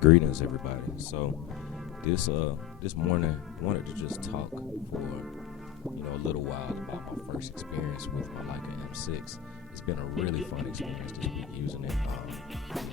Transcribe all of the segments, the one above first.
Greetings, everybody. So, this morning, I wanted to just talk for a little while about my first experience with my Leica M6. It's been a really fun experience this week using it.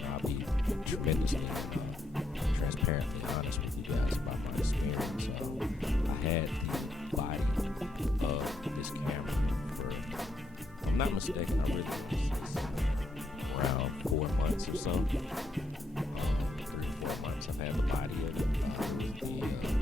I'll be tremendously transparently honest with you guys about my experience. I had the body of this camera for, if I'm not mistaken, I really was around 4 months or so. 3 or 4 months. I've had the body of it. The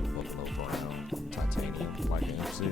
Buffalo Brown titanium Leica M6.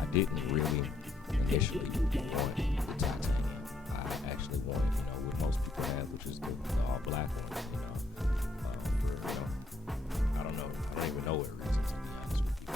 I didn't really initially want the titanium. I actually wanted, what most people have, which is the all black one. I don't know. I don't even know what reason, to be honest with you.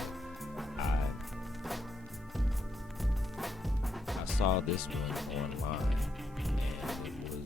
I saw this one online, and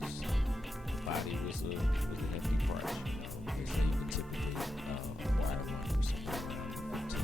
the body was a hefty price. They say you can typically acquire one for something around $1,500 to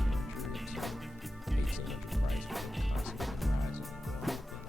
$1,800 price, but it constantly rising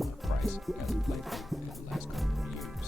in price as of late in the last couple of years.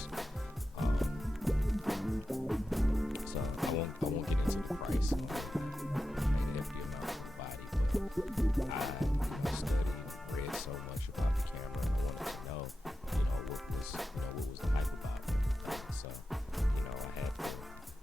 So I won't get into the price. I made a hefty amount of the body, but I studied, read so much about the camera, and I wanted to know, what was the hype about it. So,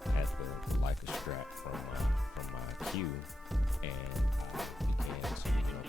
I had the Leica strap from my queue, and I began to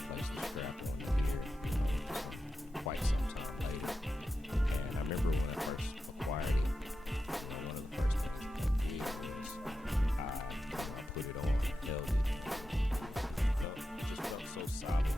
place the strap on here quite some time later. And I remember when I first acquired it, one of the first things that I did was I put it on, held it. It just felt so solid,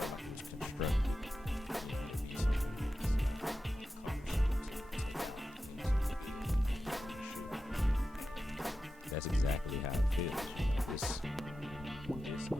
like it was constructed. To be something that's comfortable to take out and shoot. That's exactly how it feels. I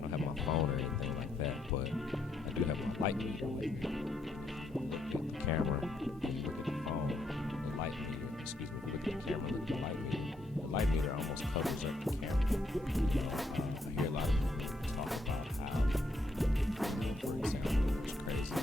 don't have my phone or anything like that, but I do have my light meter with me. Look at the camera, look at the phone, the light meter. Excuse me, look at the camera, look at the light meter. The light meter almost covers up the camera. I hear a lot of people talk about how, for example, it's crazy.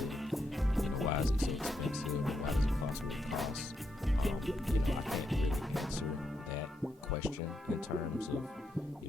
Why is it so expensive? Why does it cost what it costs? I can't really answer that question in terms of,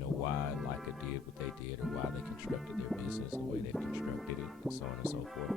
why Leica did what they did or why they constructed their business the way they've constructed it, and so on and so forth.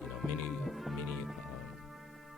But many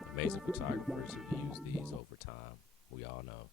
amazing photographers have used these over time. We all know.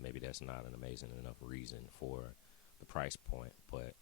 Maybe that's not an amazing enough reason for the price point, but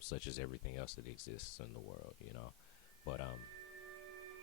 such as everything else that exists in the world, But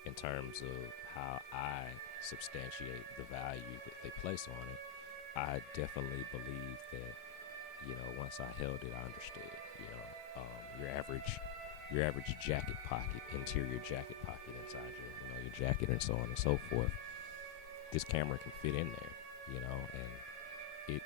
in terms of how I substantiate the value that they place on it, I definitely believe that, once I held it, I understood. Your average jacket pocket, interior jacket pocket inside your jacket and so on and so forth. This camera can fit in there, and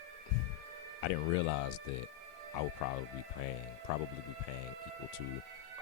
I didn't realize that I would probably be paying equal to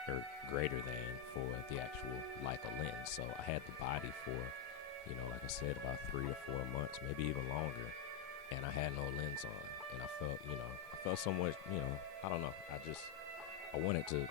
or greater than for the actual Leica lens. So I had the body for, like I said, about 3 to 4 months, maybe even longer, and I had no lens on, and I felt somewhat, I don't know. I wanted to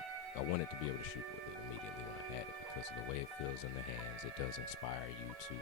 be able to shoot with it immediately when I had it because of the way it feels in the hands. It does inspire you to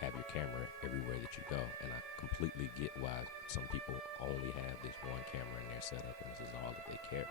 have your camera everywhere that you go, and I completely get why some people only have this one camera in their setup, and this is all that they carry.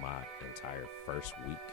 My entire first week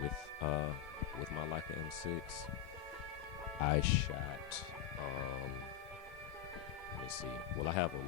with my Leica M6, I shot. Let me see. Well, I have a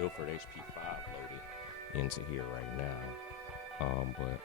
Ilford HP5 loaded into here right now. But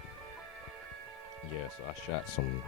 yeah, so I shot some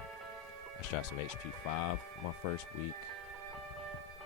HP5 my first week.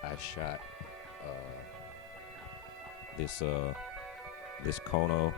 I shot this Kono,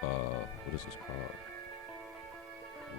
what is this called?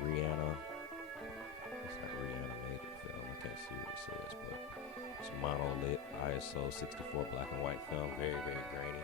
Rihanna. It's not reanimated film. I can't see what it says, but it's monolit ISO 64 black and white film. Very, very grainy.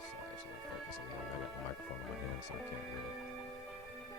Sorry, it's not focusing on. I got the microphone in my hand, so I can't really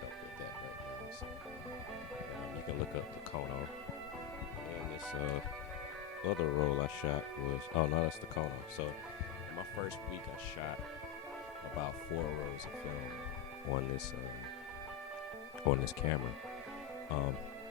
help with that right now. So, you can look up the Kono. And this other roll I shot was, that's the Kono. So in my first week I shot about 4 rolls of film on this on this camera.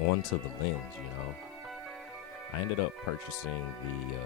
Onto the lens, you know, I ended up purchasing the.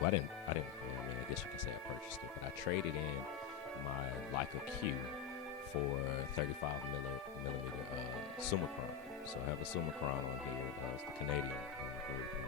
Well, I mean, I guess you can say I purchased it, but I traded in my Leica Q for 35 millimeter Summicron. So I have a Summicron on here. It's the Canadian version,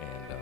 and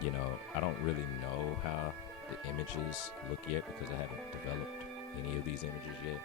you know, I don't really know how the images look yet because I haven't developed any of these images yet.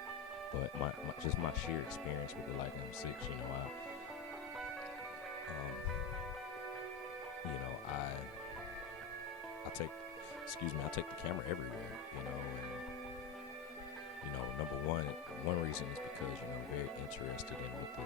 But just my sheer experience with the Leica M6, you know, I take, I take the camera everywhere, you know, and you know, number one reason is because, you know, I'm very interested in what the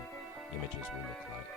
images will look like.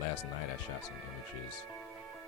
Last night I shot some images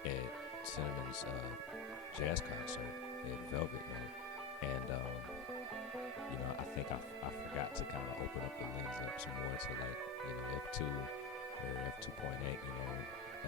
at Cinnamon's jazz concert at Velvet Note, and you know, I think I forgot to kind of open up the lens up some more to, like, you know, f2 or f2.8, you know,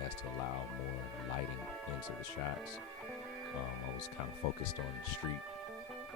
as to allow more lighting into the shots. I was kind of focused on street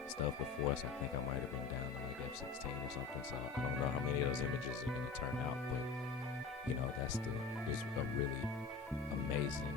stuff before, so I think I might have been down to like f16 or something. So I don't know how many of those images are going to turn out, but you know, there's a really amazing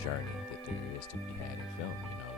journey that there is to be had in film. You know,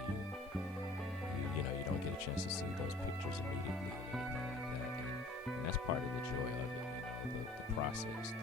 you know, you don't get a chance to see those pictures immediately and anything like that, and that's part of the joy of it. You know, the process, the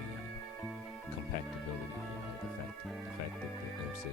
compactability, you know, the fact that the M6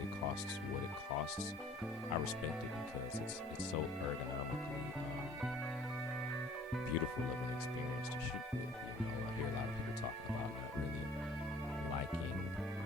it costs what it costs. I respect it because it's so ergonomically beautiful of an experience to shoot with. You know, I hear a lot of people talking about not really liking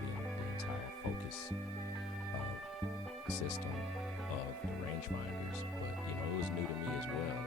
the entire focus system of the rangefinders, but you know, it was new to me as well.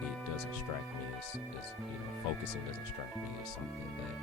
It doesn't strike me as you know, focusing doesn't strike me as something that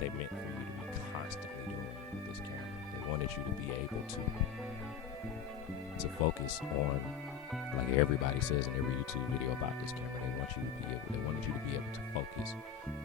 they meant for you to be constantly doing with this camera. They wanted you to be able to focus on, like everybody says in every YouTube video about this camera, they wanted you to be able to focus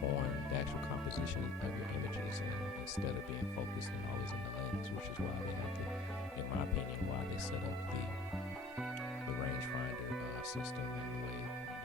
on the actual composition of your images, and instead of being focused and always in the lens, which is why they had to, in my opinion, why they set up the rangefinder system and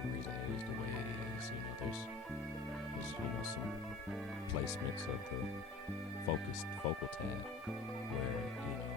the reason it is the way it is. You know, there's you know, some placements of the focal tab where, you know,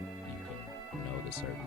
you can know that certain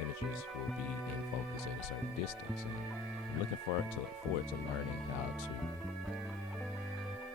images will be in focus at a certain distance, and I'm looking forward to learning how to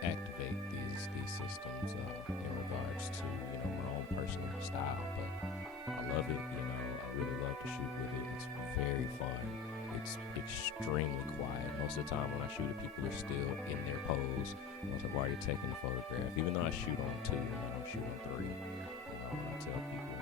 activate these systems in regards to, you know, my own personal style. But I love it, you know, I really love to shoot with it. It's very fun. It's extremely quiet. Most of the time when I shoot it, people are still in their pose once I've already taken the photograph. Even though I shoot on 2 and I don't shoot on 3, you know, when I tell people,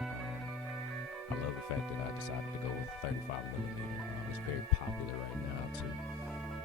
I love the fact that I decided to go with 35 millimeter. It's very popular right now to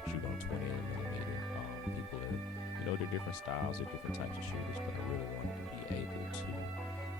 shoot on 28 millimeter. People are, you know, they're different styles, they're different types of shooters, but I really wanted to be able to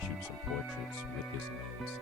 shoot some portraits with this lens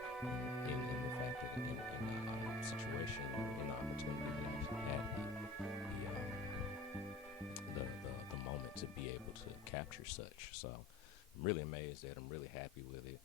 in the fact that in a situation or in the opportunity that I actually had the moment to be able to capture such. So I'm really amazed at it. I'm really happy with it.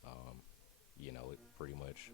You know, it pretty much,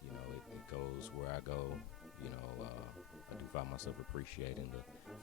you know, it goes where I go. You know, I do find myself appreciating the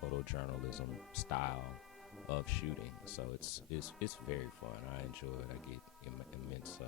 photojournalism style of shooting. So it's very fun. I enjoy it. I get immense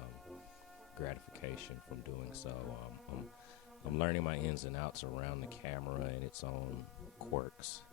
gratification from doing so. I'm learning my ins and outs around the camera and its own quirks.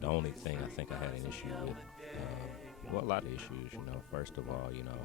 The only thing I think I had an issue with, well, a lot of issues, you know. First of all, you know,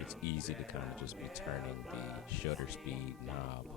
it's easy to kind of just be turning the shutter speed knob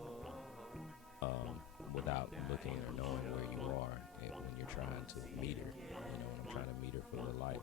without looking or knowing where you are when you're trying to meter. You know, when I'm trying to meter for the light,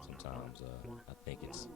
sometimes I think it's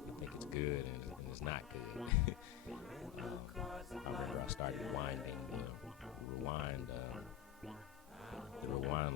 good and it's not good. I remember I started winding the rewind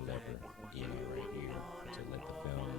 lever, you know, right here to let the film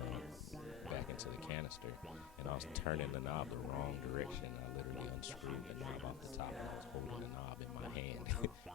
back into the canister, and I was turning the knob the wrong direction. I literally unscrewed the knob off the top, and I was holding the knob in my hand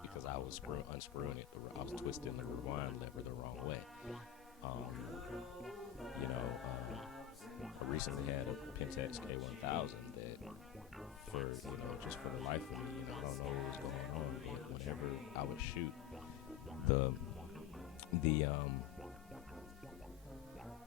because I was unscrewing it. I was twisting the rewind lever the wrong way. You know, I recently had a Pentax K1000 that, just for the life of me, I don't know what was going on, but whenever I would shoot, the the um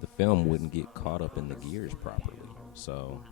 the film wouldn't get caught up in the gears properly. So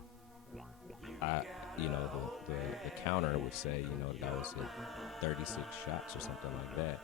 I, the counter would say, that I was at 36 shots or something like that,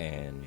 and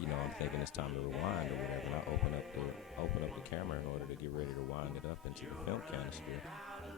I'm thinking it's time to rewind or whatever, and I open up the camera in order to get ready to wind it up into the film canister,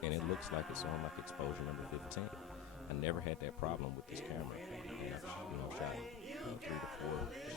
and it looks like it's on like exposure number 15. I never had that problem with this camera. I've shot 3 to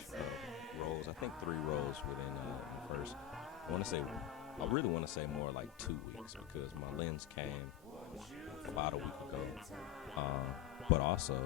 4 rolls. I think 3 rolls within the first. I really want to say more like 2 weeks, because my lens came about a week ago. But also,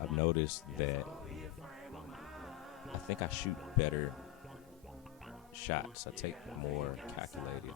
I've noticed that I think I shoot better shots. I take more calculated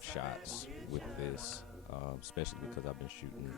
shots with this, especially because I've been shooting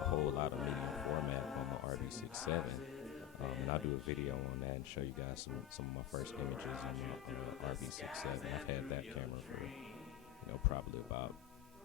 a whole lot of medium format on my RB67. And I'll do a video on that and show you guys some of my first images on my RB67. I've had that camera for probably about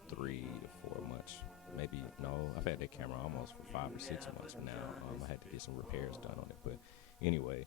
3 to 4 months. Maybe no, I've had that camera almost for 5 or 6 months now. I had to get some repairs done on it, but anyway,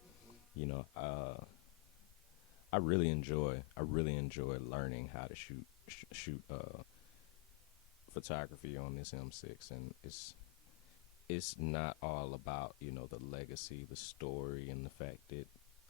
I really enjoy learning how to shoot photography on this M6, and it's not all about the legacy, the story, and the fact that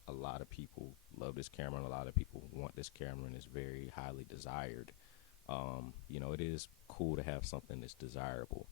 a lot of people love this camera and a lot of people want this camera, and it's very highly desired. It is cool to have something that's desirable,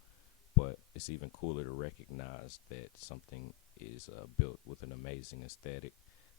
but it's even cooler to recognize that something is built with an amazing aesthetic,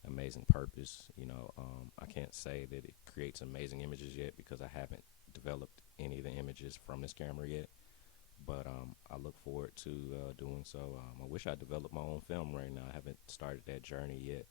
amazing purpose. I can't say that it creates amazing images yet, because I haven't developed any of the images from this camera yet, but I look forward to doing so. I wish I developed my own film right now. I haven't started that journey yet,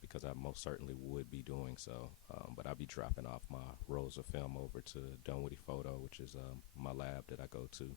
because I most certainly would be doing so, but I'll be dropping off my rolls of film over to Dunwoody Photo, which is my lab that I go to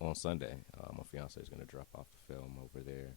on Sunday. My fiance is going to drop off the film over there,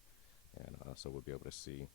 and so we'll be able to see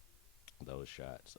those shots.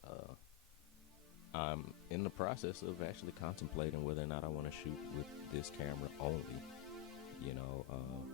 I'm in the process of actually contemplating whether or not I want to shoot with this camera only.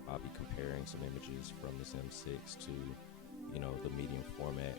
I'll be comparing some images from this M6 to, the medium format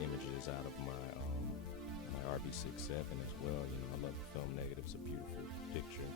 images out of my RB67 as well. I love the film negative. It's a beautiful picture.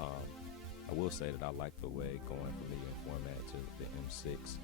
I will say that I like the way going from medium format to the M6.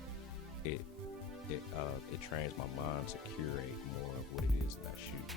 It trains my mind to curate more of what it is that I shoot.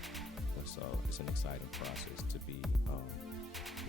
And so it's an exciting process to be,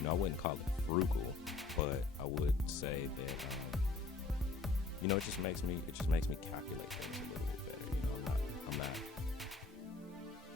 I wouldn't call it frugal, but I would say that, it just makes me calculate things a little bit better.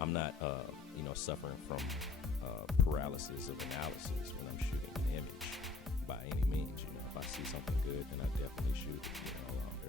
I'm not suffering from paralysis of analysis when I'm shooting an image by any means. If I see something good, then I definitely shoot it.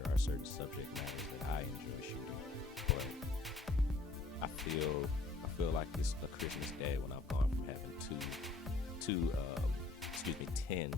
There are certain subject matters that I enjoy shooting, but I feel like it's a Christmas day when I've gone from having 10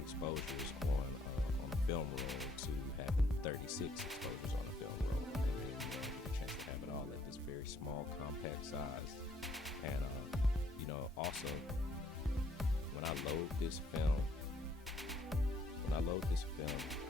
exposures on a film roll to having 36 exposures on a film roll, and then get a chance to have it all at this very small, compact size. And also when I load this film,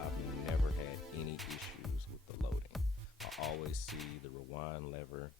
I've never had any issues with the loading. I always see the rewind lever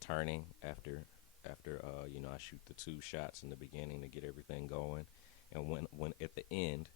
turning after I shoot the 2 shots in the beginning to get everything going, and when at the end,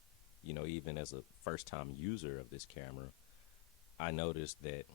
even as a first-time user of this camera, I noticed that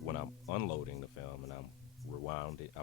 when I'm unloading the film and I've rewound it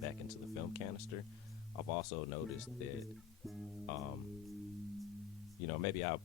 back into the film canister, I've also noticed that maybe I'll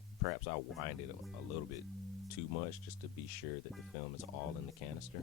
wind it a little bit too much just to be sure that the film is all in the canister.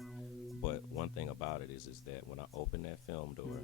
But one thing about it is that when I open that film door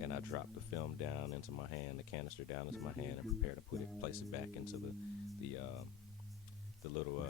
and I drop the film down into my hand, the canister down into my hand, and prepare to place it back into the little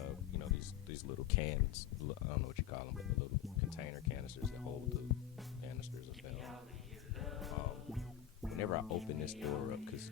these little cans, I don't know what you call them, but the little container canisters that hold the canisters of film. Whenever I open this door up, because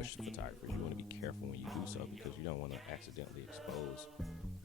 as photographers, you want to be careful when you do so, because you don't want to accidentally expose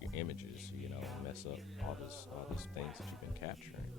your images, and mess up all these things that you've been capturing.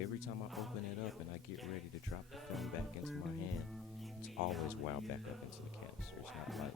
every time I open it up and I get ready to drop the film back into my hand, it's always wound back up into the canister. It's not like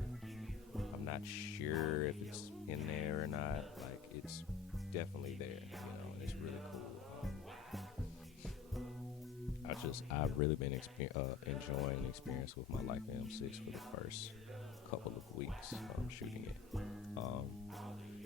I'm not sure if it's in there or not. Like, it's definitely there, and it's really cool. I've really been enjoying the experience with my Leica M6 for the first couple of weeks shooting it.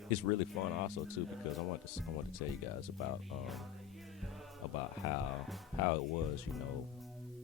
It's really fun also too, because I want to tell you guys about how it was,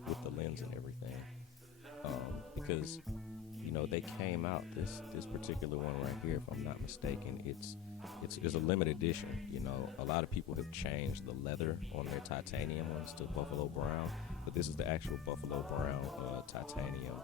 with the lens and everything. Because they came out this particular one right here, if I'm not mistaken. It's a limited edition. A lot of people have changed the leather on their titanium ones to buffalo brown, but this is the actual buffalo brown titanium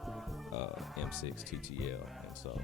M6 TTL, and so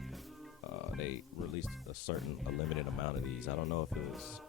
they released a limited amount of these. I don't know if it was.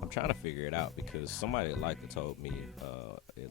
I'm trying to figure it out, because somebody at Leica told me,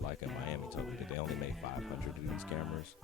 Leica in Miami told me that they only made 500 of these cameras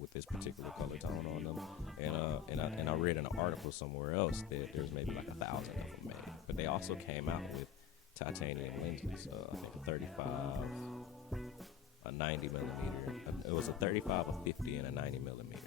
with this particular color tone on them, and I read in an article somewhere else that there's maybe like 1,000 of them made. But they also came out with titanium lenses, I think a 35, a 90 millimeter. It was a 35, a 50, and a 90 millimeter.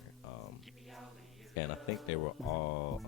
And I think they were all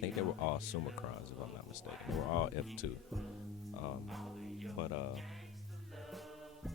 Summicrons, if I'm not mistaken. They were all f2. But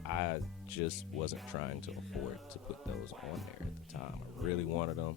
I just wasn't trying to afford to put those on there at the time. I really wanted them,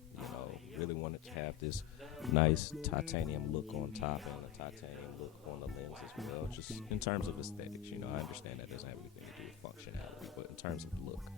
really wanted to have this nice titanium look on top and a titanium look on the lens as well, just in terms of aesthetics. I understand that doesn't have anything to do with functionality, but in terms of look,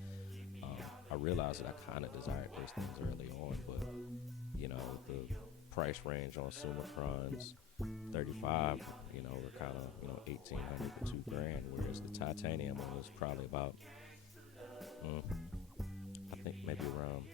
I realized that I kind of desired those things early on, but the price range on Summicrons 35, were kind of, 1,800 to $2,000, whereas the titanium one was probably about, I think maybe around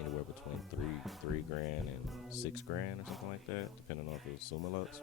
anywhere between three grand and $6,000 or something like that, depending on if it was Summilux.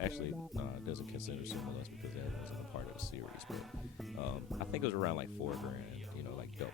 Actually, no, it doesn't consider Summilux because that wasn't a part of the series. But I think it was around like $4,000, like double.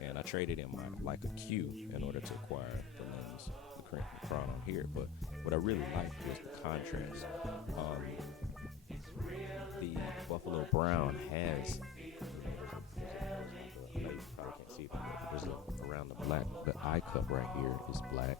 And I traded in my Leica Q in order to acquire the lens, the Chron on here. But what I really liked was the contrast. The Buffalo Brown has, I know you probably can't see it, but there's around the black. The eye cup right here is black.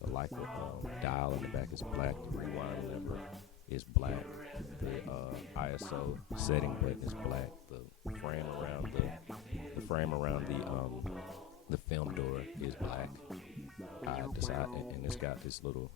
The Leica dial in the back is black. The rewind lever is black. The ISO setting button is black. The frame around the film door is black. I decided, and it's got this little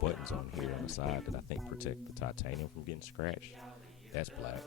buttons on here on the side that I think protect the titanium from getting scratched. That's black,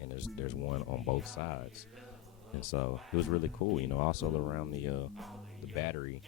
and there's one on both sides, and so it was really cool. Also around the battery,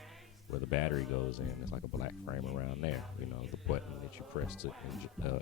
where the battery goes in, it's like a black frame around there. The button that you press to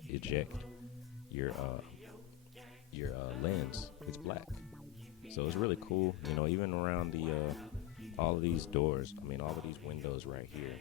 eject your lens, it's black. So it's really cool. Even around the all of these doors, all of these windows right here,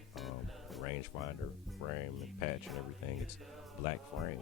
the rangefinder frame and patch and everything, it's black frame.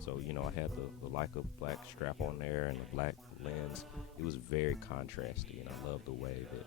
So I had the Leica black strap on there and the black lens. It was very contrasty, and I love the way that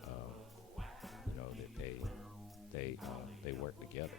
that they work together.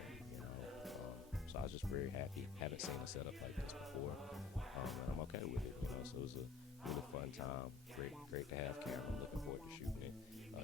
So I was just very happy. Haven't seen a setup like this before, and I'm okay with it. So it was a really fun time. Great to have camera. I'm looking forward to shooting it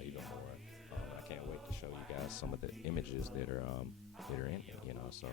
even more. I can't wait to show you guys some of the images that are in it. So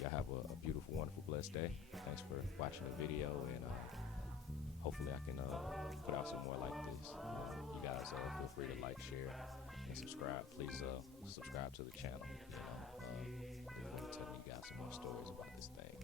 y'all have a beautiful, wonderful, blessed day. Thanks for watching the video, and hopefully I can put out some more like this. You guys feel free to like, share, and subscribe. Please subscribe to the channel. I'm going to tell you guys some more stories about this thing.